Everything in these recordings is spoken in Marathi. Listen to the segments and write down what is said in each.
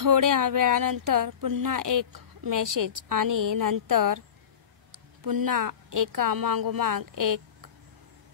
थोड्या वेळानंतर पुन्हा एक मेसेज आणि नंतर पुन्हा एका मागोमाग एक.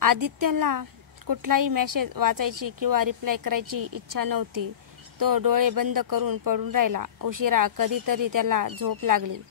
आदित्यला कुठलाही मेसेज वाचायची किंवा रिप्लाय करायची इच्छा नव्हती. तो डोळे बंद करून पडून राहिला. उशिरा कधीतरी त्याला झोप लागली.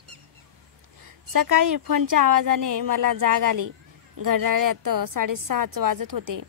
सकाळी फोनच्या आवाजाने मला जाग आली. घड्याळात 6:30 वाजत होते.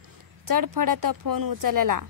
चडफडत फोन उचलला.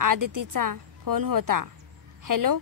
आदितीचा फोन होता. हॅलो.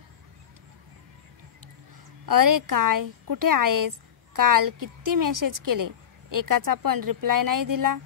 अरे काय, कुठे आहेस? काल किती मेसेज केले, एकाचा पण रिप्लाय नाही दिला.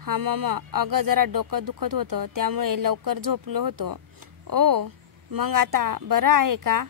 हा मम्मा, अगं जरा डोकं दुखत होतं त्यामुळे लवकर झोपलो होतो. ओ, मग आता बरं आहे का?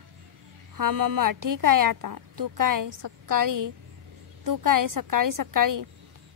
हा मम्मा, ठीक आहे आता. तू काय सकाळी सकाळी?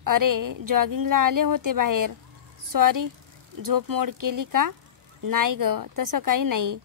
अरे जॉगिंगला आले होते बाहेर. सॉरी, झोप मोड केली का? नाही ग, तसं काही नाही.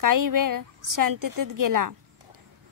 काही वेळ शांततेत गेला.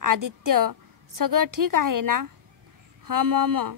आदित्य, सगळं ठीक आहे ना? हा मम्मा,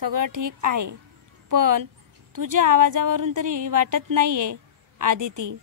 सगळं ठीक आहे, पण तुझ्या आवाजावरून तरी वाटत नाहीये. आदिती,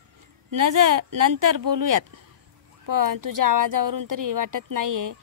नंतर बोलूयात. पण तुझ्या आवाजावरून तरी वाटत नाहीये.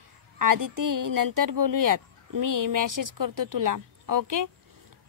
आदिती, नंतर बोलूयात. मी मेसेज करतो तुला. Okay.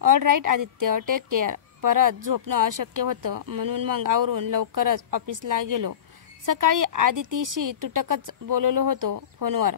All right Aditya, take care. परत झोपणं अशक्य होतं म्हणून मग आवरून लवकरच ऑफिसला गेलो. सकाळी आदितीशी तुटकच बोललो होतो फोनवर.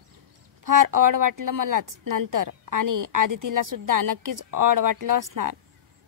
फार ऑड वाटलं मलाच नंतर, आणि आदितीला सुद्धा नक्कीच ऑड वाटलं असणार.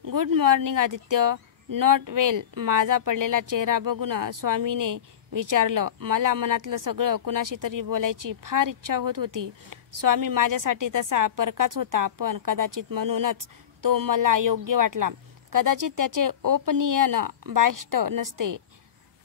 Good morning Aditya. नॉट वेल. माझा पडलेला चेहरा बघून स्वामीने विचारलं. मला मनातलं सगळं कुणाशी तरी बोलायची फार इच्छा होत होती. स्वामी माझ्यासाठी तसा परकाच होता, पण कदाचित म्हणूनच तो मला योग्य वाटला. कदाचित त्याचे ओपिनियन बायस्ड नसते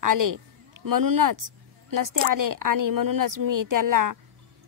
आले आणि म्हणूनच मी त्याला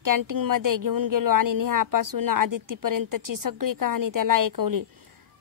कॅन्टीनमध्ये घेऊन गेलो आणि नेहापासून आदितीपर्यंतची सगळी कहाणी त्याला ऐकवली.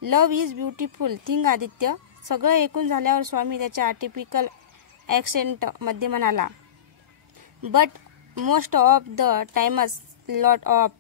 Love is beautiful thing Aditya. सगळं ऐकून झाल्यावर स्वामी त्याच्या टिपिकल ॲक्सेंटमध्ये म्हणाला, but most of the times lot of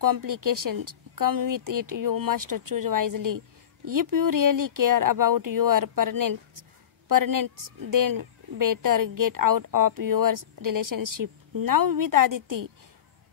complications come with it. You must choose wisely. If you really care about your parents then better get out of your relationship now with Aditi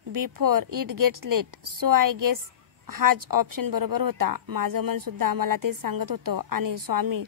before it gets late. So I guess हाच ऑप्शन बरोबर होता. माझं मन सुद्धा मला तेच सांगत होतं आणि स्वामी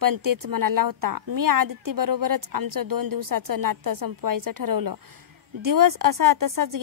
पण तेच म्हणाला होता. मी आदितीबरोबरच आमचं 2 दिवसाचं नातं संपवायचं ठरवलं. दिवस असा तसाच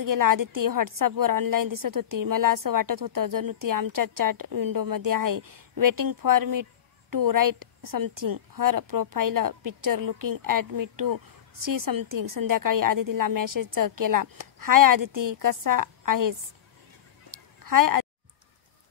गेला. आदिती व्हॉट्सअपवर ऑनलाईन दिसत होती. मला असं वाटत होतं जणू ती आमच्या चॅट विंडोमध्ये आहे, waiting for me to write something. Her profile picture looking at me to see something. संध्याकाळी आदितीला मेसेज केला. हाय आदिती, कसा आहेस?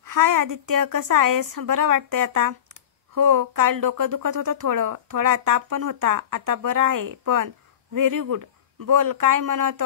हाय आदित्य, कसा आहेस? बरं वाटतंय आता? हो, काल डोकं दुखत होतं, थोडा ताप पण होता. आता बरं आहे. पण व्हेरी गुड. बोल, काय म्हणत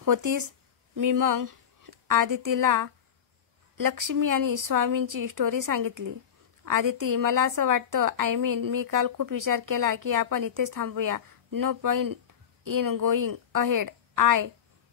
होतीस? मी मग आदितीला लक्ष्मी आणि स्वामींची स्टोरी सांगितली. आदिती, मला असं वाटतं, मी काल खूप विचार केला की आपण इथेच थांबूया. No point in going ahead. I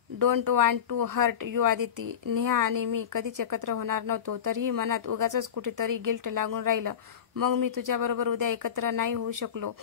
don't want to hurt you Aditi. Neha आणि मी कधीच एकत्र होणार नव्हतो, तरीही मनात उगाचच कुठेतरी गिल्ट लागून राहिलं. मग मी तुझ्याबरोबर उद्या एकत्र नाही होऊ शकलो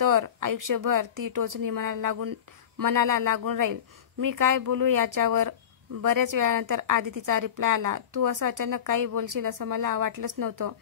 तर आयुष्यभर ती टोचणी मनाला लागून राहील. मी काय बोलू याच्यावर? बऱ्याच वेळानंतर आदितीचा रिप्लाय आला. तू असं अचानक काही बोलशील असं मला वाटलंच नव्हतं.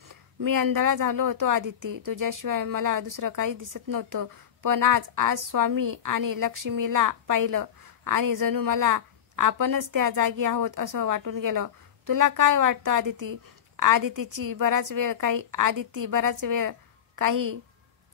मी अंधळा झालो होतो आदिती. तुझ्याशिवाय मला दुसरं काही दिसत नव्हतं. पण आज स्वामी आणि लक्ष्मीला पाहिलं आणि जणू मला आपणच त्या जागी आहोत असं वाटून गेलं. तुला काय वाटतं आदिती? आदिती बराच वेळ काही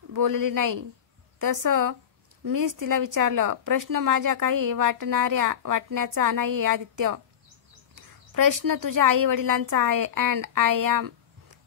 बोलली नाही. तसं मीच तिला विचारलं. प्रश्न माझ्या काही वाटण्याचा नाही आदित्य. प्रश्न तुझ्या आई वडिलांचा आहे. And I am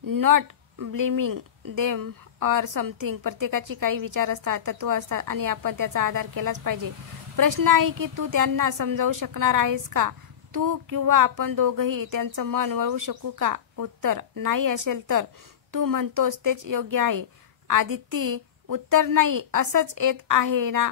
not blaming them or something. प्रत्येकाची काही विचार असतात, तत्व असतात आणि आपण त्याचा आदर केलाच पाहिजे. प्रश्न आहे की तू त्यांना समजावू शकणार आहेस का? तू किंवा आपण दोघंही त्यांचं मन वळवू शकू का? उत्तर नाही असेल तर तू म्हणतोस तेच योग्य आहे. आदिती, उत्तर नाही असंच येत आहे ना?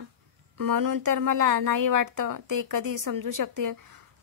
म्हणून तर मला नाही वाटतं ते कधी समजू शकतील.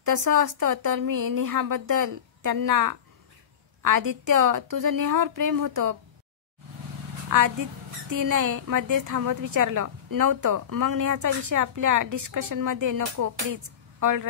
तसं असतं तर मी नेहाबद्दल त्यांना. आदित्य, तुझं नेहावर प्रेम होतं. तिने मध्येच थांबवत विचारलं. नव्हतं. मग नेहाचा विषय आपल्या डिस्कशनमध्ये नको प्लीज. All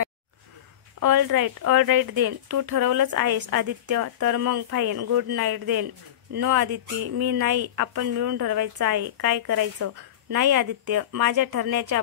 right then. तू ठरवलंच आहेस आदित्य. तर मग fine. Good night then. No Aditi, मी नाही. आपण मिळून ठरवायचं आहे काय करायचं. नाही आदित्य, माझ्या ठरवण्याचा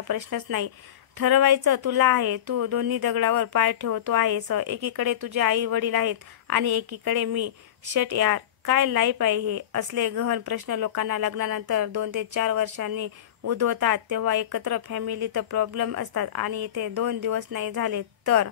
प्रश्नच नाही. ठरवायचं तुला आहे. तू दोन्ही दगडावर पाय ठेवतो आहेस. एकीकडे तुझे आई वडील आहेत आणि एकीकडे मी. शट यार, काय लाईफ आहे हे. असले गहन प्रश्न लोकांना लग्नानंतर 2 ते 4 वर्षांनी उद्भवतात तेव्हा एकत्र फॅमिलीत प्रॉब्लेम असतात. आणि इथे 2 दिवस नाही झाले तर.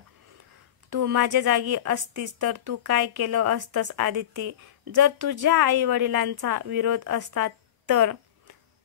तू माझ्या जागी असतीस तर तू काय केलं असतंस आदिती. जर तुझ्या आई वडिलांचा विरोध असता तर.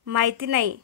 माहिती नाही,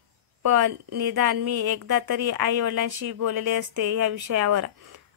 पण निदान मी एकदा तरी आई वडिलांशी बोलले असते या विषयावर.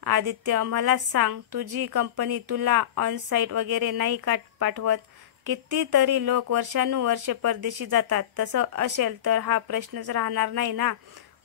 आदित्य, मला सांग, तुझी कंपनी तुला ऑन साईट वगैरे नाही का पाठवत. कितीतरी लोक वर्षानुवर्षे परदेशी जातात. तसं असेल तर हा प्रश्नच राहणार नाही ना.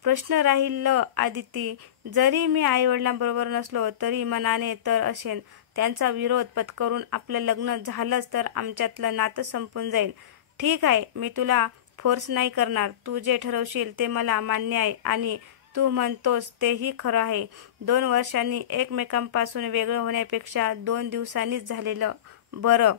प्रश्न राहील आदिती. जरी मी आईवडिलांबरोबर नसलो तरी मनाने तर असेन. त्यांचा विरोध पत्करून आपलं लग्न झालंच तर आमच्यातलं नातं संपून जाईल. ठीक आहे, मी तुला फोर्स नाही करणार. तू जे ठरवशील ते मला मान्य आहे आणि तू म्हणतोस तेही खरं आहे. 2 वर्षांनी एकमेकांपासून वेगळं होण्यापेक्षा 2 दिवसांनीच झालेलं बरं.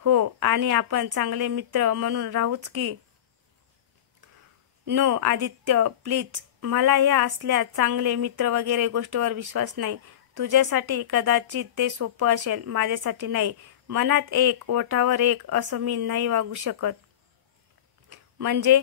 हो, आणि आपण चांगले मित्र म्हणून राहूच की. No Aditya please. मला या असल्या चांगले मित्र वगैरे गोष्टीवर विश्वास नाही. तुझ्यासाठी कदाचित ते सोपं असेल, माझ्यासाठी नाही. मनात एक ओठावर एक असं मी नाही वागू शकत. म्हणजे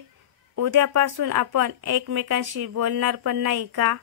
उद्यापासून आपण एकमेकांशी बोलणार पण नाही का.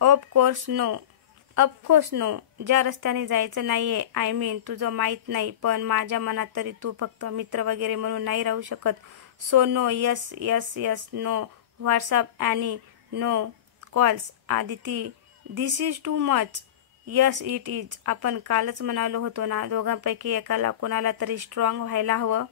Of course no. ज्या रस्त्याने जायचं नाहीये. आय मीन तुझं माहीत नाही, पण माझ्या मनात तरी तू फक्त मित्र वगैरे म्हणून नाही राहू शकत. So no. Yes. No WhatsApp आणि no calls. Aditi, this is too much. Yes it is. आपण कालच म्हणालो होतो ना, दोघांपैकी एकाला कोणाला तरी स्ट्रॉंग व्हायला हवं.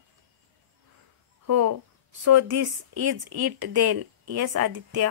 हो, so this is it then. Yes Aditya,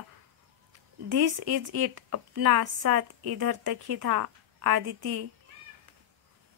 this is it. अपना साथ इधर तक ही था. आदिती,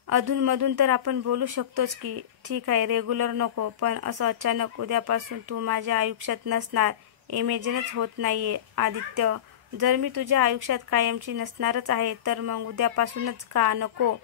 अधूनमधून तर आपण बोलू शकतोच की. ठीक आहे, रेग्युलर नको, पण असं अचानक उद्यापासून तू माझ्या आयुष्यात नसणार इमेजिनच होत नाहीये. आदित्य, जर मी तुझ्या आयुष्यात कायमची नसणारच आहे तर मग उद्यापासूनच का नको.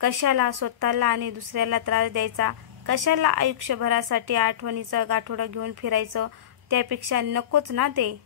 कशाला स्वतःला आणि दुसऱ्याला त्रास द्यायचा. कशाला आयुष्यभरासाठी आठवणीचं गाठोडं घेऊन फिरायचं. त्यापेक्षा नकोच ना ते.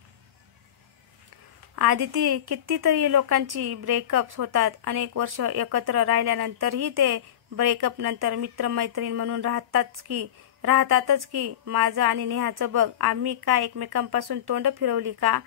आदिती, कितीतरी लोकांची ब्रेकअप्स होतात. अनेक वर्ष एकत्र राहिल्यानंतरही ते ब्रेकअप नंतर मित्रमैत्रीण म्हणून राहतातच की. माझं आणि नेहाचं बघ. आम्ही काय एकमेकांपासून तोंड फिरवली का.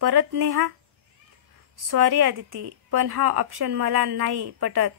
परत नेहा. सॉरी आदिती, पण हा ऑप्शन मला नाही पटत.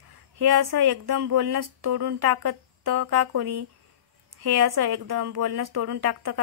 हे असं एकदम बोलणंच तोडून टाकतं का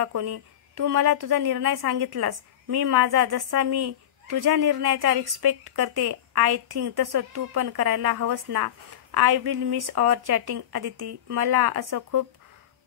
कोणी. तू मला तुझा निर्णय सांगितलास. मी माझा. जसा मी तुझ्या निर्णयाचा रिस्पेक्ट करते, आय थिंक तसं तू पण करायला हवंस ना. I will miss our chatting Aditi. मला असं खूप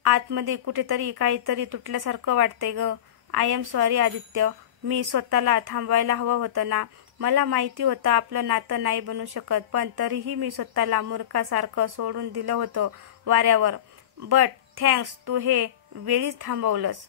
आतमध्ये कुठेतरी काहीतरी तुटल्यासारखं वाटतंय ग. I am sorry Aditya. मी स्वतःला थांबवायला हवं होतं ना. मला माहिती होतं आपलं नातं नाही बनू शकत, पण तरीही मी स्वतःला मूर्खासारखं सोडून दिलं होतं वाऱ्यावर. बट थँक्स, तू हे वेळीच थांबवलंस.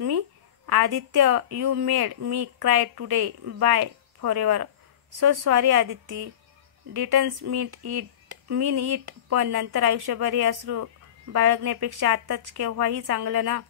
मी. Aditya, you made me cry today. Bye forever. So sorry Aditi. Didn't mean it. पण नंतर आयुष्यभर हे अश्रू बाळगण्यापेक्षा आत्ताच केव्हाही चांगलं ना.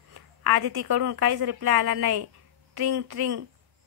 आदितीकडून काहीच रिप्लाय आला नाही. ट्रिंग.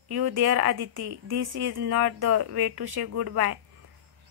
You there Aditi. This is not the way to say goodbye.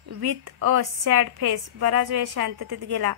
With a sad face. बराच वेळ शांततेत गेला.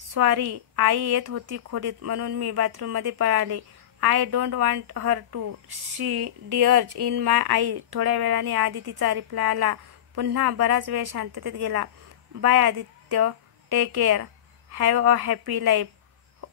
सॉरी. आई येत होती खोलीत म्हणून मी बाथरूममध्ये पळाले. I don't want her to see tears in my eyes. थोड्या वेळाने आदितीचा रिप्लाय आला. पुन्हा बराच वेळ शांततेत गेला. Bye Aditya. Take care. Have a happy life.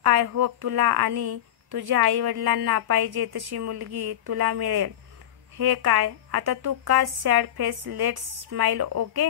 I hope तुला आणि तुझ्या आईवडिलांना पाहिजे तशी मुलगी तुला मिळेल. हे काय आता तू का sad face. Let's smile. Okay.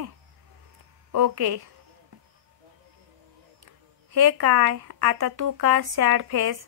हे काय आता तू का sad face.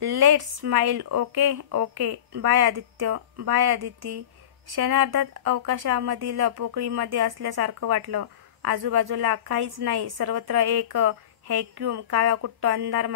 Let's smile. Okay. Bye Aditya. Bye Aditi. क्षणार्धात अवकाशामधील पोकळीमध्ये असल्यासारखं वाटलं. आजूबाजूला काहीच नाही, सर्वत्र एक व्हॅक्यूम, काळाकुट्ट अंधार,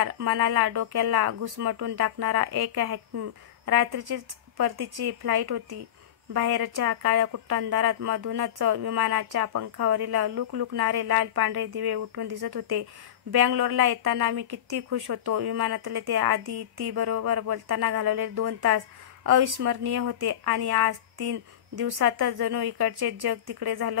मनाला डोक्याला घुसमटून टाकणारा एक व्हॅक्यूम. रात्रीचीच परतीची फ्लाईट होती. बाहेरच्या काळ्याकुट्ट अंधारात मधूनच विमानाच्या पंखावरील लुकलुकणारे लाल पांढरे दिवे उठून दिसत होते. बंगलोरला येताना मी किती खुश होतो. विमानातले ते आदिती बरोबर बोलताना घालवलेले 2 तास अविस्मरणीय होते आणि आज 3 दिवसातच जणू इकडचे जग तिकडे झालं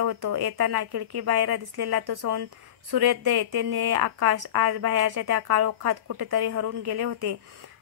होतं. येताना खिडकीबाहेर दिसलेला तो सूर्योदय, ते निळे आकाश आज बाहेरच्या त्या काळोखात कुठेतरी हरवून गेले होते.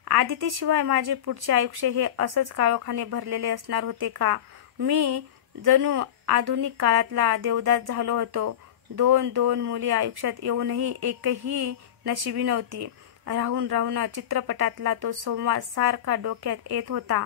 आदितीशिवाय माझे पुढचे आयुष्य हे असंच काळोखाने भरलेले असणार होते का? मी जणू आधुनिक काळातला देवदास झालो होतो. 2 मुली आयुष्यात येऊनही एकही नशिबी नव्हती. राहून राहून चित्रपटातला तो संवाद सारखा डोक्यात येत होता.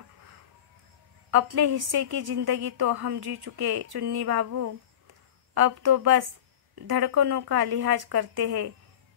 अपने हिस्से की जिंदगी तो हम जी चुके चुन्नी बाबू, अब तो बस धड़कनों का लिहाज करते हैं.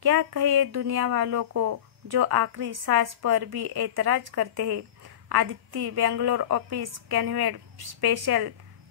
क्या कहिए दुनिया वालों को जो आखिरी सांस पर भी एतराज करते हैं. Aditi, Bangalore office conveyed special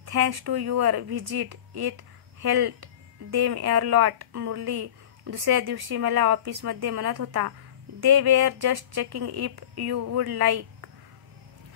thanks to your visit, it helped them a lot. Murali दुसऱ्या दिवशी मला ऑफिसमध्ये म्हणत होता, they were just checking if you would like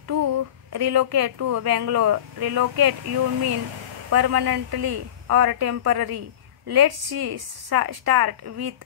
to relocate to Bangalore. Relocate you mean permanently और temporary? Let's see start with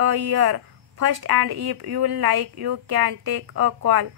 a year first and if you like you can take a call.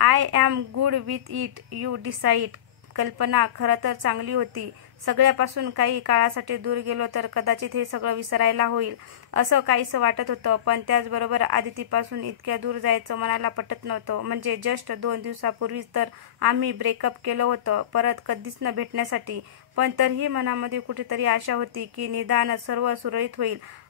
I am good with it, you decide. कल्पना खरं तर चांगली होती. सगळ्यापासून काही काळासाठी दूर गेलो तर कदाचित हे सगळं विसरायला होईल असं काहीसं वाटत होतं. पण त्याचबरोबर आदितीपासून इतक्या दूर जायचं मनाला पटत नव्हतं. म्हणजे जस्ट 2 दिवसापूर्वीच तर आम्ही ब्रेकअप केलं होतं, परत कधीच न भेटण्यासाठी. पण तरीही मनामध्ये कुठेतरी आशा होती की निदान सर्व सुरळीत होईल,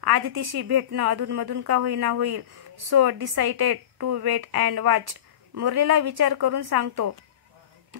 आदितीशी भेटणं अधूनमधून का होईना होईल. So decided to wait and watch. मुरलीला विचार करून सांगतो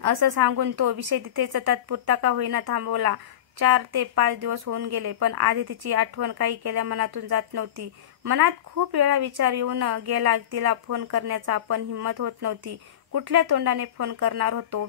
असं सांगून तो विषय तिथेच तात्पुरता का होईना थांबवला. 4 ते 5 दिवस होऊन गेले, पण आदितीची आठवण काही केल्या मनातून जात नव्हती. मनात खूप वेळा विचार येऊन गेला तिला फोन करण्याचा, पण हिंमत होत नव्हती. कुठल्या तोंडाने फोन करणार होतो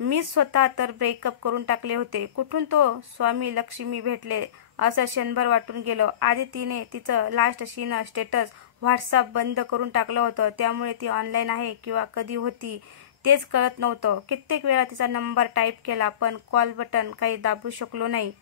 मी स्वतः तर ब्रेकअप करून टाकले होते. कुठून तो स्वामी लक्ष्मी भेटले असं क्षणभर वाटून गेलं. आदितीने तिचं लास्ट सीन स्टेटस व्हॉट्सअप बंद करून टाकलं होतं, त्यामुळे ती ऑनलाईन आहे किंवा कधी होती तेच कळत नव्हतं. कित्येक वेळा तिचा नंबर टाईप केला, पण कॉल बटन काही दाबू शकलो नाही.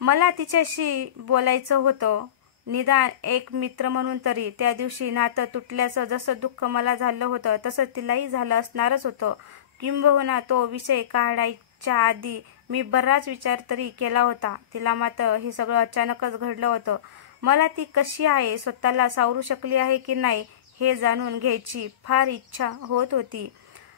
मला तिच्याशी बोलायचं होतं, निदान एक मित्र म्हणून तरी. त्या दिवशी नातं तुटल्याचं जसं दुःख मला झालं होतं तसं तिलाही झालं असणारच होतं. किंबहुना तो विषय काढायच्या आधी मी बराच विचार तरी केला होता. तिला मात्र हे सगळं अचानकच घडलं होतं. मला ती कशी आहे, स्वतःला सावरू शकली आहे की नाही हे जाणून घ्यायची फार इच्छा होत होती.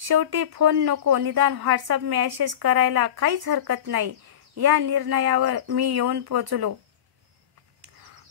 शेवटी फोन नको, निदान व्हॉट्सअप मेसेज करायला काहीच हरकत नाही, या निर्णयावर मी येऊन पोचलो.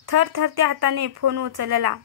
थरथरत्या हाताने फोन उचलला.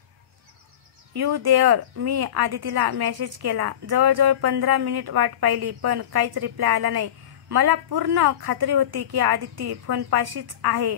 You there. मी आदितीला मेसेज केला. जवळजवळ 15 मिनिट वाट पाहिली, पण काहीच रिप्लाय आला नाही. मला पूर्ण खात्री होती की आदिती फोनपाशीच आहे.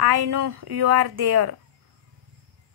I know you are there.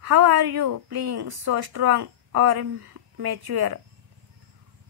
How are you playing so strong और mature?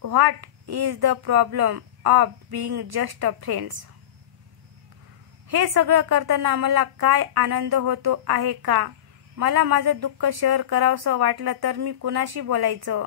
What is the problem of being just a friends? हे सगळं करताना मला काय आनंद होतो आहे का? मला माझं दुःख शेअर करावंसं वाटलं तर मी कुणाशी बोलायचं?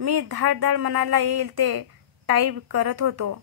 मी धाड मनाला येईल ते टाईप करत होतो.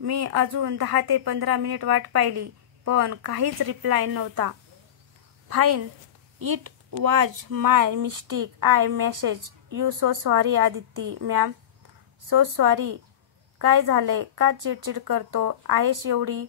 मी अजून 10 ते 15 मिनिट वाट पाहिली, पण काहीच रिप्लाय नव्हता. Fine, it was my mistake. I message you. So sorry Aditi ma'am. So sorry. काय झालंय? का चिडचिड करतो आहेस एवढी?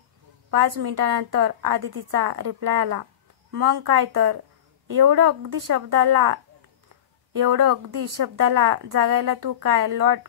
5 मिनिटांनंतर आदितीचा रिप्लाय आला. मग काय तर, एवढं अगदी शब्दाला जागायला तू काय लॉर्ड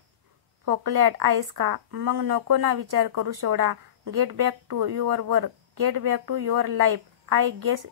फोकलॅट आहेस का? मग नको ना विचार करू एवढा. Get back to your work. Get back to your life. I guess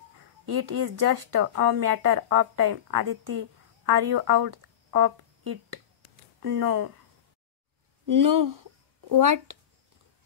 it is just a matter of time. Aditi, are you out of it? No. No what?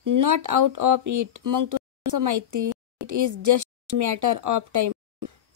Not out of it? मग तुला कसं माहिती it is just matter of time?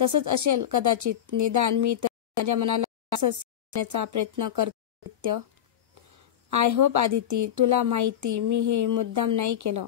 तसंच असेल कदाचित. निदान मी तर माझ्या मनाला असंच सांगण्याचा प्रयत्न करते. आय होप आदिती, तुला माहिती मी हे मुद्दाम नाही केलं.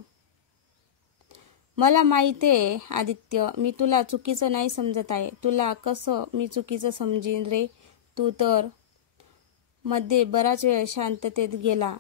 मला माहिती आहे आदित्य, मी तुला चुकीचं नाही समजत आहे. तुला कसं मी चुकीचं समजीन रे. तू तर मध्ये बराच वेळ शांततेत गेला.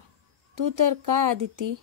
तू तर काय आदिती?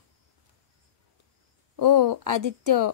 ओ आदित्य,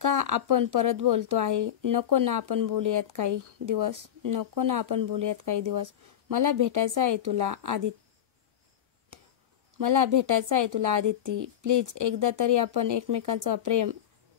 का आपण परत बोलतो आहे? नको ना आपण बोलूयात काही दिवस. नको ना आपण बोलूयात काही दिवस. मला भेटायचं आहे तुला आदिती. प्लीज एकदा तरी आपण एकमेकांचं प्रेम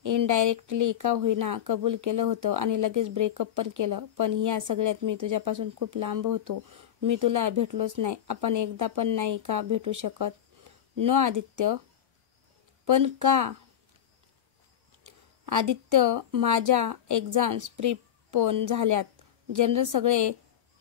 इनडायरेक्टली का होईना कबूल केलं होतं आणि लगेच ब्रेकअप पण केलं. पण ह्या सगळ्यात मी तुझ्यापासून खूप लांब होतो. मी तुला भेटलोच नाही. आपण एकदा पण नाही का भेटू शकत? नो आदित्य. पण का? आदित्य, माझ्या एक्झाम्स प्रीपोन झाल्यात. जनरल सगळे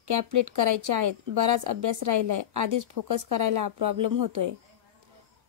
कॅम्प्लीट करायचे आहेत. बराच अभ्यास राहिलाय. आधीच फोकस करायला प्रॉब्लेम होतोय.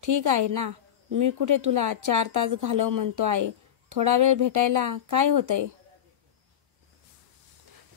ठीक आहे ना, मी कुठे तुला 4 तास घालव म्हणतो आहे. थोडा वेळ भेटायला काय होतंय?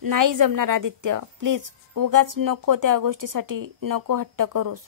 नाही जमणार आदित्य, प्लीज. उगाच नको त्या गोष्टीसाठी नको हट्ट करूस.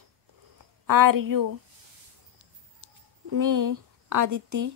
Are you me Aditi?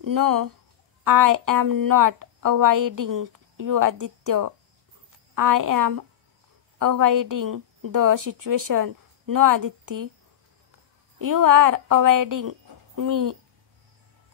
No, I am not avoiding you Aditya. I am avoiding the situation. No Aditi, you are avoiding me.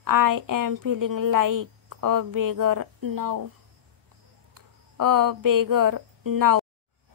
I am feeling like a beggar now.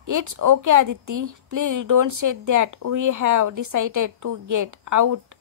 It's okay Aditi, please don't say that. We have decided to get out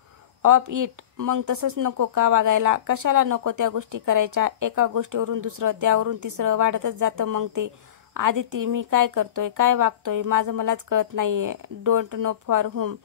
of it. मग तसंच नको का वागायला? कशाला नको त्या गोष्टी करायच्या? एका गोष्टीवरून दुसरं, त्यावरून तिसरं वाढतच जातं मग ते. आदिती, मी काय करतोय, काय वागतोय, माझं मलाच कळत नाहीये. Don't know for whom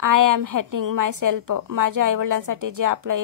I am hating myself. माझ्या आईवडिलांसाठी जे आपलं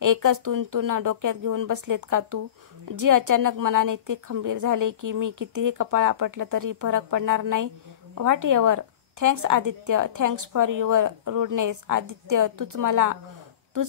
एकच तुन डोक्यात घेऊन बसलेत का तू? जी अचानक मनाने इतके खंबीर झाले की मी कितीही कपाळ आपटलं तरी फरक पडणार नाही. What ever. Thanks Aditya, thanks for your rudeness. Aditya, तूच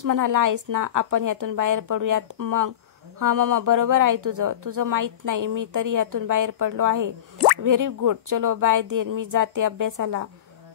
म्हणाला आहेस ना आपण यातून बाहेर पडूयात. मग हा मामा, बरोबर आहे तुझं माहीत नाही, मी तरी यातून बाहेर पडलो आहे. Very good. चलो बाय देन, मी जाते अभ्यासाला.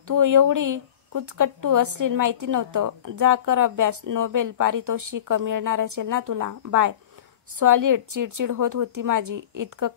तू एवढी कुचकट्टू असलीन माहिती नव्हतं. जा कर अभ्यास. नोबेल पारितोषिक मिळणार असेल ना तुला. बाय. सॉलिड. चिडचिड होत होती माझी. इतकं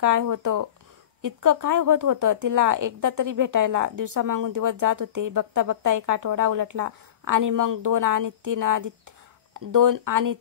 काय होत होतं तिला एकदा तरी भेटायला. दिवसामागून दिवस जात होते. बघता बघता 1 आठवडा उलटला आणि मग 2 आणि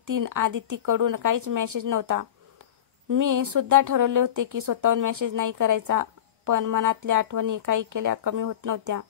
3 आदितीकडून काहीच मेसेज नव्हता. मी सुद्धा ठरवले होते की स्वतःहून मेसेज नाही करायचा, पण मनातल्या आठवणी काही केल्या कमी होत नव्हत्या.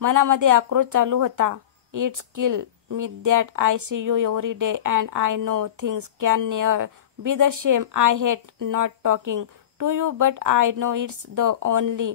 मनामध्ये आक्रोश चालू होता. It's kill me that I see you every day and I know things can never be the same. I hate not talking to you but I know it's the only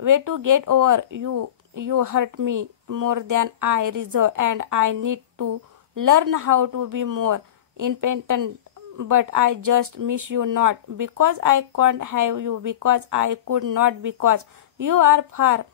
way to get over you. You hurt me more than I reserve and I need to learn how to be more independent. But I just miss you, not because I can't have you, because I could not, because you are far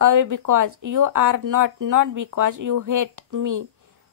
away, because you are not because you hate me,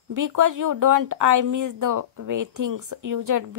because you don't. I miss the way things used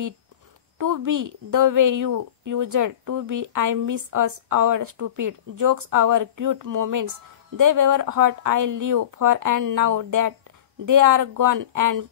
to be, the way you used to be. I miss us, our stupid jokes, our cute moments. They were what I live for, and now that they are gone and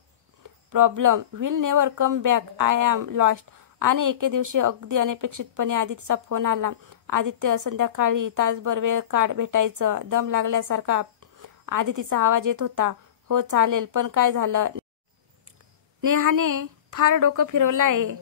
problem will never come back. I am lost. आणि एके दिवशी अगदी अनपेक्षितपणे आदित्यचा फोन आला. आदित्य, संध्याकाळी तासभर वेळ काढ, भेटायचं. दम लागल्यासारखा आदितीचा आवाज येत होता. हो चालेल, पण काय झालं? नेहाने फार डोकं फिरवलं आहे.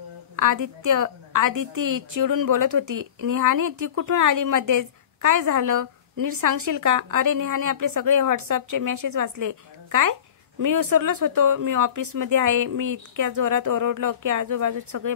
आदिती चिडून बोलत होती. नेहाने? ती कुठून आली मध्येच? काय झालं नीट सांगशील का? अरे नेहाने आपले सगळे व्हॉट्सअपचे मेसेज वाचले. काय? मी विसरलोच होतो. मी ऑफिसमध्ये आहे. मी इतक्या जोरात ओरडलो की आजूबाजूचे सगळे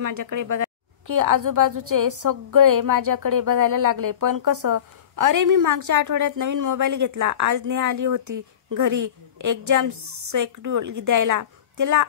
माझ्याकडे बघायला लागले. पण कसं? अरे मी मागच्या आठवड्यात नवीन मोबाईल घेतला. आज नेहा आली होती घरी एक्झाम शेड्यूल द्यायला. तिला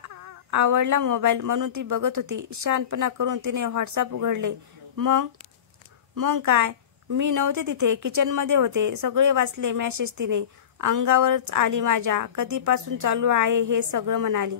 आवडला मोबाईल म्हणून ती बघत होती. शहाणपणा करून तिने व्हॉट्सअप उघडले. मग काय? मी नव्हते तिथे, किचनमध्ये होते. सगळे वाचले मेसेज तिने. अंगावरच आली माझ्या. कधीपासून चालू आहे हे सगळं म्हणाली.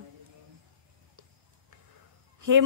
हे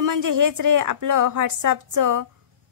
म्हणजे हेच रे आपलं व्हॉट्सअपचं.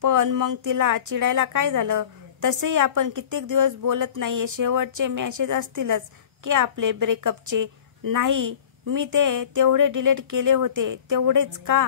पण मग तिला चिडायला काय झालं? तसेही आपण कित्येक दिवस बोलत नाहीये. शेवटचे मेसेज असतीलच की आपले ब्रेकअपचे. नाही, मी ते तेवढे डिलीट केले होते. तेवढेच का?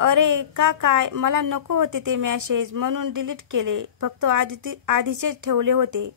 अरे का काय, मला नको होते ते मॅसेज म्हणून डिलीट केले. फक्त आधीचेच ठेवले होते.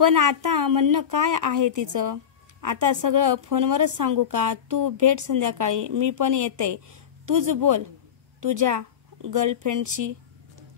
पण आता म्हणणं काय आहे तिचं? आता सगळं फोनवरच सांगू का? तू भेट संध्याकाळी, मी पण येते. तूच बोल तुझ्या गर्लफ्रेंडशी.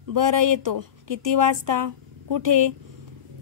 बरं येतो. किती वाजता? कुठे?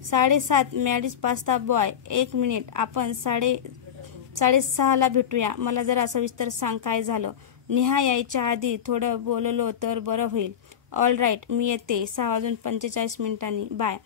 7:30 मॅडीज पास्ता बॉय. 1 मिनिट, आपण 6:30ला भेटूया. मला जरा सविस्तर सांग काय झालं. नेहा यायच्या आधी थोडं बोललो तर बरं होईल. ऑल राईट, मी येते 6:45 बाय.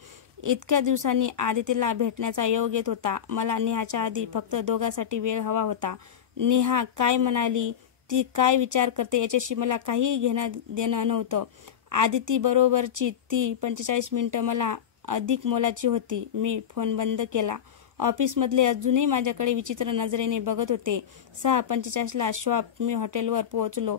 इतक्या दिवसांनी आदितीला भेटण्याचा योग येत होता. मला नेहाच्या आधी फक्त दोघांसाठी वेळ हवा होता. नेहा काय म्हणाली, ती काय विचार करते याच्याशी मला काही घेणं देणं नव्हतं. आदिती बरोबरची ती 45 मिनिटं मला अधिक मोलाची होती. मी फोन बंद केला. ऑफिसमधले अजूनही माझ्याकडे विचित्र नजरेने बघत होते. 6:45ला शॉप मी हॉटेलवर पोहोचलो.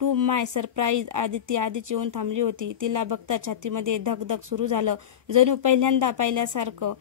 टू माय सरप्राईज आदिती आधीच येऊन थांबली होती. तिला बघता छातीमध्ये धगधग सुरू झालं. जणू पहिल्यांदा पाहिल्यासारखं.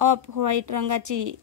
ऑफ व्हाईट रंगाची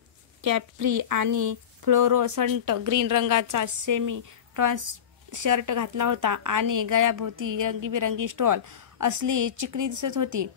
कॅप्री आणि फ्लोरोसंट ग्रीन रंगाचा सेमी ट्रान्स शर्ट घातला होता आणि गळ्याभोवती रंगीबिरंगी स्टॉल असली चिकनी दिसत होती.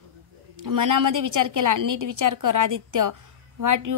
मनामध्ये विचार केला, नीट विचार कर Aditya. What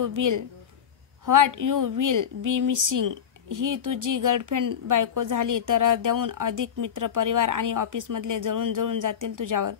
you will be missing. ही तुझी गर्लफ्रेंड बायको झाली तर अर्ध्याहून अधिक मित्र परिवार आणि ऑफिसमधले जळून जळून जातील तुझ्यावर.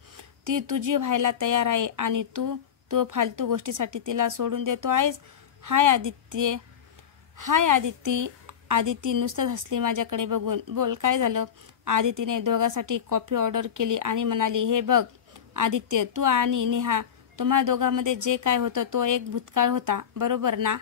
ती तुझी व्हायला तयार आहे आणि तू फालतू गोष्टीसाठी तिला सोडून देतो आहेस. हाय आदिती. आदिती नुसतं हसली माझ्याकडे बघून. बोल काय झालं? आदितीने दोघांसाठी कॉफी ऑर्डर केली आणि म्हणाली, हे बघ आदित्य, तू आणि नेहा, तुम्हा दोघांमध्ये जे काय होतं तो एक भूतकाळ होता, बरोबर ना?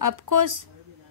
ऑफकोर्स.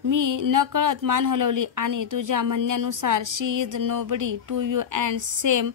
मी नकळत मान हलवली. आणि तुझ्या म्हणण्यानुसार she is nobody to you and same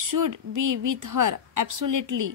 should be with her. Absolutely.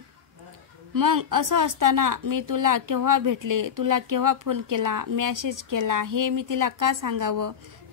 मग असं असताना मी तुला केव्हा भेटले, तुला केव्हा फोन केला, मॅसेज केला, हे मी तिला का सांगावं?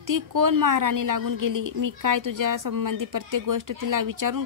ती कोण महाराणी लागून गेली? मी काय तुझ्या संबंधी प्रत्येक गोष्ट तिला विचारून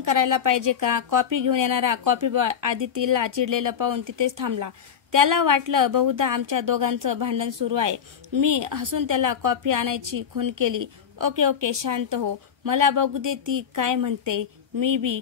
करायला पाहिजे का? कॉफी घेऊन येणारा कॉफी बॉय आदितीला चिडलेलं पाहून तिथेच थांबला. त्याला वाटलं बहुधा आमच्या दोघांचं भांडण सुरू आहे. मी हसून त्याला कॉफी आणायची खूण केली. ओके, शांत हो. मला बघू दे ती काय म्हणते. मी बी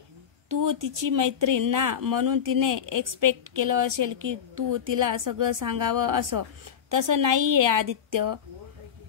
तू तिची मैत्रीण ना, म्हणून तिने एक्सपेक्ट केलं असेल की तू तिला सगळं सांगावं असं. तसं नाहीये आदित्य.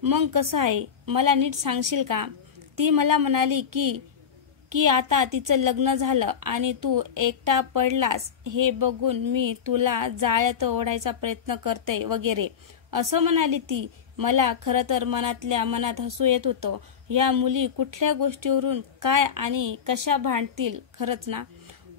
मग कसं आहे? मला नीट सांगशील का? ती मला म्हणाली की आता तिचं लग्न झालं आणि तू एकटा पडलास हे बघून मी तुला जाळ्यात ओढायचा प्रयत्न करते वगैरे असं म्हणाली ती. मला खरं तर मनातल्या मनात हसू येत होतं. या मुली कुठल्या गोष्टीवरून काय आणि कशा भांडतील खरंच ना.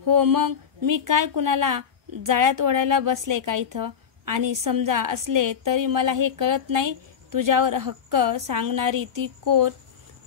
हो मग मी काय कुणाला जाळ्यात ओढायला बसले का इथं? आणि समजा असले तरी मला हे कळत नाही. तुझ्यावर हक्क सांगणारी ती कोण?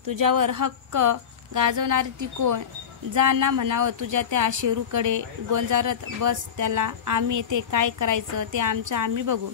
तुझ्यावर हक्क गाजवणारी ती कोण? जा ना म्हणावं तुझ्या त्या शेरूकडे. गोंजारत बस त्याला. आम्ही ते काय करायचं ते आम्ही बघू.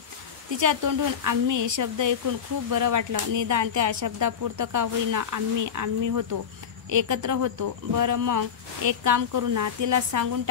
तिच्या तोंडून आम्ही शब्द ऐकून खूप बरं वाटलं. निदान त्या शब्दापुरतं का होईना आम्ही होतो, एकत्र होतो. बरं मग एक काम करू ना, तिला सांगून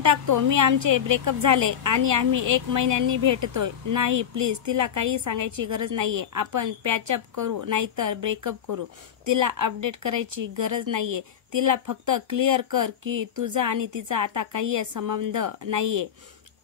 टाकतो मी आमचे ब्रेकअप झाले आणि आम्ही 1 महिन्यांनी भेटतोय. नाही प्लीज, तिला काही सांगायची गरज नाहीये. आपण पॅचअप करू नाहीतर ब्रेकअप करू. तिला अपडेट करायची गरज नाहीये. तिला फक्त क्लिअर कर की तुझा आणि तिचा आता काही संबंध नाहीये.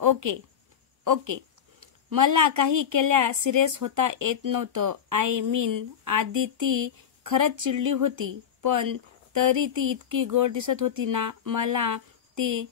ओके. मला काही केल्या सिरियस होता येत नव्हतं. आय मीन आदिती खरंच चिडली होती, पण तरी ती इतकी गोड दिसत होती ना. मला ती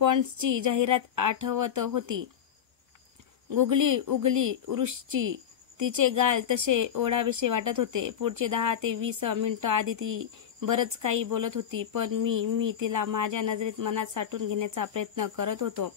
पॉन्ड्सची जाहिरात आठवत होती. गुगली उगली उरुसची. तिचे गाल तसे ओढावेसे वाटत होते. पुढचे 10 ते 20 मिनिटं आदिती बरंच काही बोलत होती, पण मी तिला माझ्या नजरेत मनात साठवून घेण्याचा प्रयत्न करत होतो.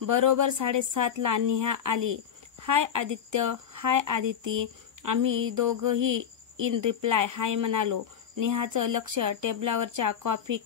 बरोबर 7:30ला नेहा आली. हाय आदित्य. हाय आदिती. आम्ही दोघंही इन रिप्लाय हाय म्हणालो. नेहाचं लक्ष टेबलावरच्या कॉफी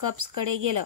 कप्सकडे गेलं.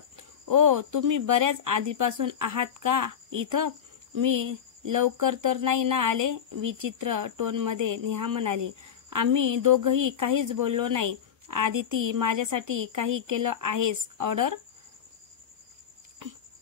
ओ, तुम्ही बऱ्याच आधीपासून आहात का इथं? मी लवकर तर नाही ना आले? विचित्र टोनमध्ये नेहा म्हणाली. आम्ही दोघंही काहीच बोललो नाही. आदिती, माझ्यासाठी काही केलं आहेस ऑर्डर?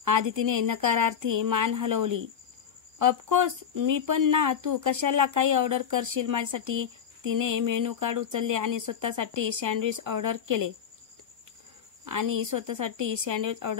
आदितीने नकारार्थी मान हलवली. ऑफकोर्स, मी पण ना. तू कशाला काही ऑर्डर करशील माझ्यासाठी? तिने मेनू कार्ड उचलले आणि स्वतःसाठी सँडविच ऑर्डर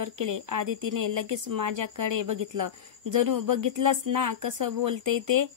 केले. आदितीने लगेच माझ्याकडे बघितलं. जणू बघितलंच ना कसं बोलते ते.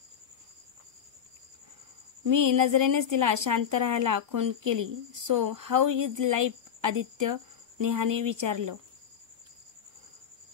मी नजरेनेच तिला शांत राहायला खूण केली. So how is life Aditya? नेहाने विचारलं.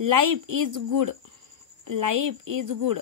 Life is good.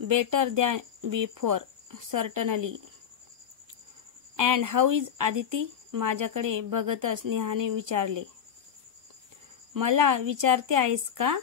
Better than before, certainly. And how is Aditi? माझ्याकडे बघतच नेहाने विचारले. मला विचारते आहेस का?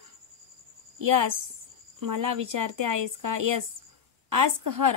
यस. Ask her.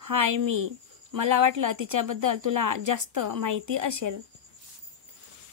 हाय मी. मला वाटलं तिच्याबद्दल तुला जास्त माहिती असेल.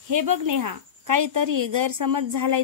हे बघ नेहा, काहीतरी गैरसमज झालाय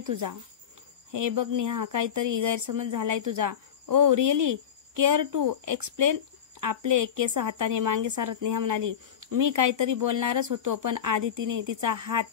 तुझा. Oh really? Care to explain? आपले केस हाताने मागे सारत नेहा म्हणाली. मी काहीतरी बोलणारच होतो, पण आदितीने तिचा हात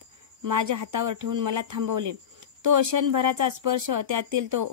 माझ्या हातावर ठेवून मला थांबवले. तो क्षणभराचा स्पर्श, त्यातील तो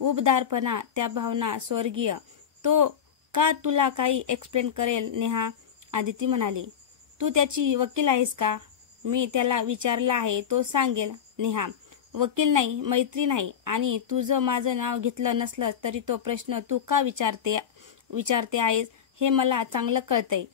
उबदारपणा, त्या भावना स्वर्गीय. तो का तुला काही एक्सप्लेन करेल नेहा? आदिती म्हणाली. तू त्याची वकील आहेस का? मी त्याला विचारलं आहे, तो सांगेल. नेहा. वकील नाही, मैत्रीण आहे. आणि तुझं माझं नाव घेतलं नसलं तरी तो प्रश्न तू का विचारते आहेस हे मला चांगलं कळतंय.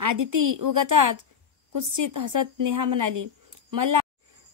आदिती उगाच कुत्सित हसत नेहा म्हणाली.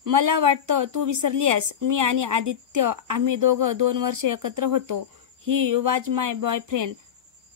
मला वाटतं तू विसरली आहेस. मी आणि आदित्य, आम्ही दोघं 2 वर्ष एकत्र होतो. He was my boyfriend.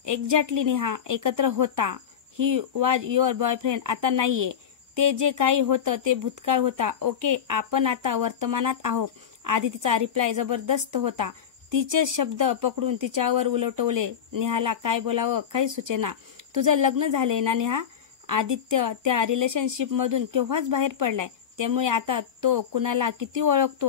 Exactly Neha, एकत्र होता. He was your boyfriend. आता नाहीये. ते जे काही होतं ते भूतकाळ होता. ओके, आपण आता वर्तमानात आहोत. आदितीचा रिप्लाय जबरदस्त होता. तिचे शब्द पकडून तिच्यावर उलटवले. नेहाला काय बोलावं काही सुचेना. तुझं लग्न झालंय ना नेहा? आदित्य त्या रिलेशनशिपमधून केव्हाच बाहेर पडलाय. त्यामुळे आता तो कुणाला किती ओळखतो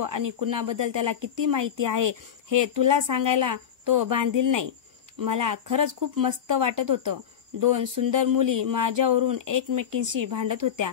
आणि कुणाबद्दल त्याला किती माहिती आहे हे तुला सांगायला तो बांधील नाही. मला खरंच खूप मस्त वाटत होतं. 2 सुंदर मुली माझ्यावरून एकमेकींशी भांडत होत्या.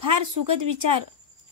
फार सुखद विचार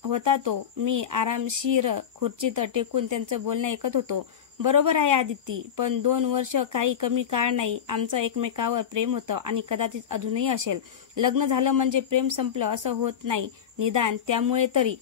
होता तो. मी आरामशीर खुर्चीत टेकून त्यांचं बोलणं ऐकत होतो. बरोबर आहे आदिती, पण 2 वर्ष काही कमी काळ नाही. आमचं एकमेकावर प्रेम होतं आणि कदाचित अजूनही असेल. लग्न झालं म्हणजे प्रेम संपलं असं होत नाही. निदान त्यामुळे तरी.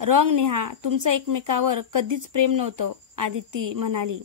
रॉंग नेहा, तुमचं एकमेकावर कधीच प्रेम नव्हतं, आदिती म्हणाली.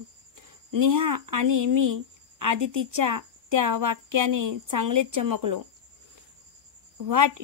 नेहा आणि मी आदितीच्या त्या वाक्याने चांगलेच चमकलो. What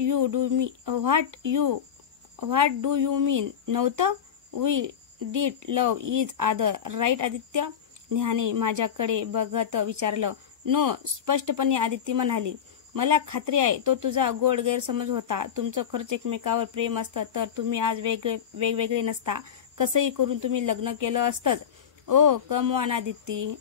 do you mean? नव्हतं? We did love each other, right Aditya? नेहाने माझ्याकडे बघत विचारलं. नो, स्पष्टपणे आदिती म्हणाली. मला खात्री आहे तो तुझा गोड गैरसमज होता. तुमचं खरंच एकमेकावर प्रेम असतं तर तुम्ही आज वेगवेगळे नसता. कसंही करून तुम्ही लग्न केलं असतंच. Oh come on Aditi,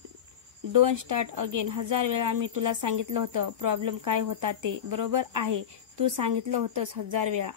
don't start again. 1000 वेळा मी तुला सांगितलं होतं प्रॉब्लेम काय होता ते. बरोबर आहे, तू सांगितलं होतंस 1000 वेळा.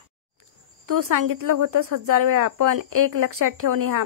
पण एक लक्षात ठेव नेहा,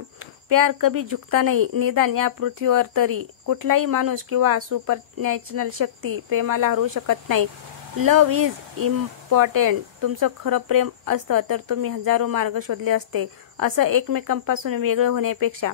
प्यार कभी झुकता नाही. निदान या पृथ्वीवर तरी. कुठलाही माणूस किंवा सुपरनॅचरल शक्ती प्रेमाला हरवू शकत नाही. Love is important. तुमचं खरं प्रेम असतं तर तुम्ही हजारो मार्ग शोधले असते, असं एकमेकांपासून वेगळं होण्यापेक्षा.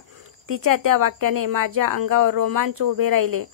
तिच्या त्या वाक्याने माझ्या अंगावर रोमांच उभे राहिले.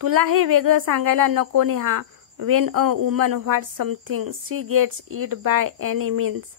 तुला हे वेगळं सांगायला नको Neha. When a woman wants something she gets it by any means.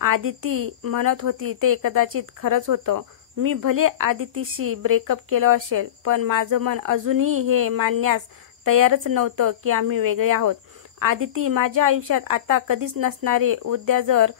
Aditi म्हणत होती ते कदाचित खरंच होतं. मी भले आदितीशी ब्रेकअप केलं असेल, पण माझं मन अजूनही हे मानण्यास तयारच नव्हतं की आम्ही वेगळे आहोत. आदिती माझ्या आयुष्यात आता कधीच नसणारे. उद्या जर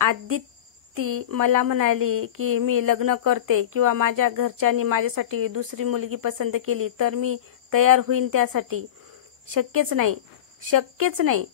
आदिती मला म्हणाली की मी लग्न करते किंवा माझ्या घरच्यांनी माझ्यासाठी दुसरी मुलगी पसंत केली तर मी तयार होईन त्यासाठी. शक्यच नाही.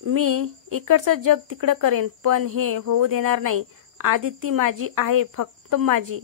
मी इकडचं जग तिकडं करेन, पण हे होऊ देणार नाही. आदिती माझी आहे, फक्त माझी.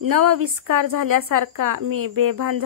नवविस्कार झाल्यासारखा मी बेभान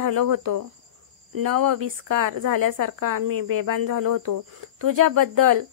झालो होतो. तुझ्याबद्दल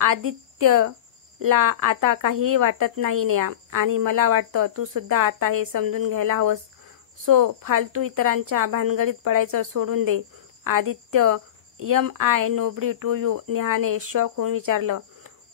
आदित्यला आता काहीही वाटत नाही नेहा. आणि मला वाटतं तू सुद्धा आता हे समजून घ्यायला हवंस. सो फालतू इतरांच्या भानगडीत पडायचं सोडून दे. Aditya I nobody to you? नेहाने शॉक होऊन विचारलं.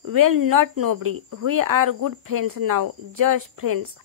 Well not nobody. We are good friends now. Just friends.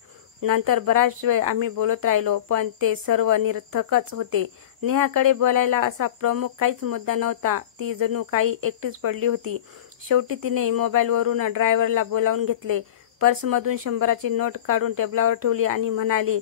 नंतर बराच वेळ आम्ही बोलत राहिलो, पण ते सर्व निरर्थकच होते. नेहाकडे बोलायला असा प्रमुख काहीच मुद्दा नव्हता. ती जणू काही एकटीच पडली होती. शेवटी तिने मोबाईलवरून ड्रायव्हरला बोलावून घेतले. पर्समधून 100ची नोट काढून टेबलावर ठेवली आणि म्हणाली,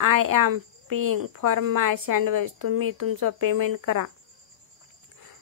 I am paying for my sandwich. तुम्ही तुमचं पेमेंट करा.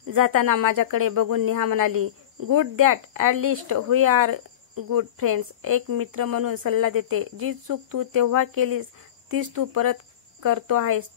जाताना माझ्याकडे बघून नेहा म्हणाली, good that at least we are good friends. एक मित्र म्हणून सल्ला देते. जी चूक तू तेव्हा केलीस तीच तू परत करतो आहेस.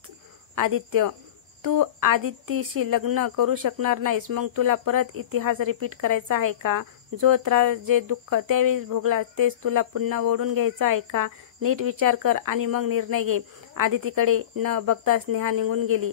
आदित्य, तू आदितीशी लग्न करू शकणार नाहीस, मग तुला परत इतिहास रिपीट करायचा आहे का? जो त्रास, जे दुःख त्यावेळी भोगला तेच तुला पुन्हा ओढून घ्यायचं आहे का? नीट विचार कर आणि मग निर्णय घे. आदितीकडे न बघताच नेहा निघून गेली.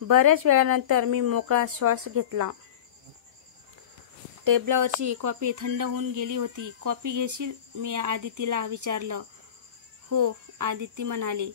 बऱ्याच वेळानंतर मी मोकळा श्वास घेतला. टेबलावरची कॉफी थंड होऊन गेली होती. कॉफी घेशील? मी आदितीला विचारलं. हो, आदिती म्हणाली.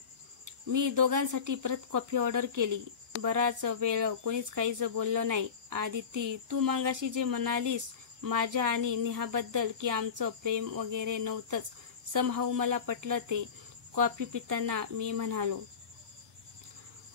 मी दोघांसाठी परत कॉफी ऑर्डर केली. बराच वेळ कोणीच काहीच बोललं नाही. आदिती, तू मगाशी जे म्हणालीस माझ्या आणि नेहाबद्दल की आमचं प्रेम वगैरे नव्हतंच, समहाऊ मला पटलं ते. कॉफी पिताना मी म्हणालो.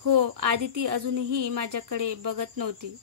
हो. आदिती अजूनही माझ्याकडे बघत नव्हती.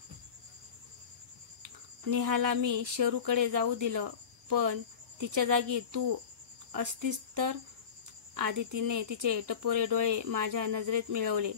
नेहाला मी शेरूकडे जाऊ दिलं, पण तिच्या जागी तू असतीस तर? आदितीने तिचे टपोरे डोळे माझ्या नजरेत मिळवले.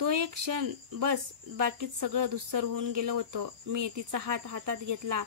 तो एक क्षण बस, बाकीच सगळं धुस्सर होऊन गेलं होतं. मी तिचा हात हातात घेतला.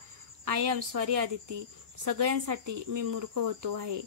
I am sorry Aditi. सगळ्यांसाठी मी मूर्ख होतो आहे.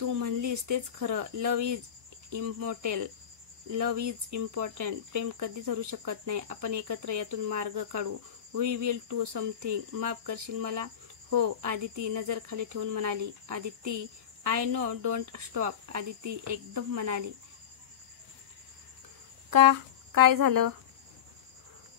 तू म्हणलीस तेच खरं. Love is immortal. Love is important. प्रेम कधीच हरू शकत नाही. आपण एकत्र यातून मार्ग काढू. We will do something. माफ करशील मला? हो, आदिती नजर खाली ठेवून म्हणाली. Aditi, I know, don't stop. Aditi एकदम म्हणाली. का? काय झालं?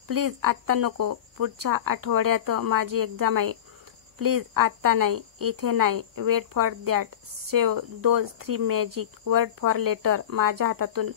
प्लीज आत्ता नको. पुढच्या आठवड्यात माझी एक्झाम आहे. प्लीज आत्ता नाही. इथे नाही. Wait for that. Save those 3 magic word for later. माझ्या हातातून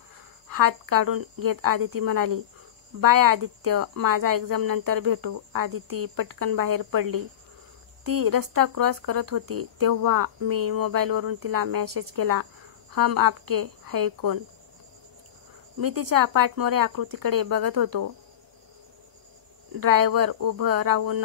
हात काढून घेत आदिती म्हणाली. बाय आदित्य. माझा एक्झाम नंतर भेटू. आदिती पटकन बाहेर पडली. ती रस्ता क्रॉस करत होती तेव्हा मी मोबाईलवरून तिला मेसेज केला. हम आपके है कौन. मी तिच्या पाठमोऱ्या आकृतीकडे बघत होतो. ड्रायव्हर उभं राहून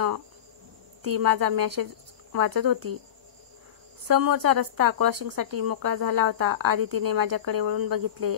ती माझा मेसेज वाचत होती. समोरचा रस्ता क्रॉसिंगसाठी मोकळा झाला होता. आदितीने माझ्याकडे वळून बघितले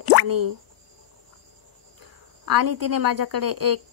आणि तिने माझ्याकडे एक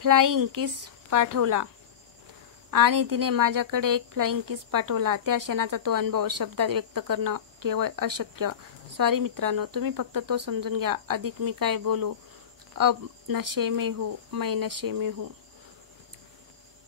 फ्लाइंग किस पाठवला. त्या क्षणाचा तो अनुभव शब्दात व्यक्त करणं केवळ अशक्य. सॉरी मित्रांनो, तुम्ही फक्त तो समजून घ्या. अधिक मी काय बोलू. अब नशे में हूँ, मैं नशे में हूँ.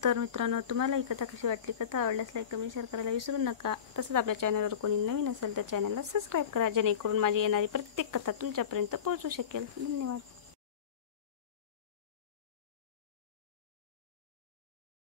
तर मित्रांनो, तुम्हाला ही कथा कशी वाटली? कथा आवडल्यास लाईक, कमेंट, शेअर करायला विसरू नका. तसंच आपल्या चॅनलवर कोणी नवीन असेल तर चॅनलला सबस्क्राईब करा, जेणेकरून माझी येणारी प्रत्येक कथा तुमच्यापर्यंत पोहोचू शकेल. धन्यवाद.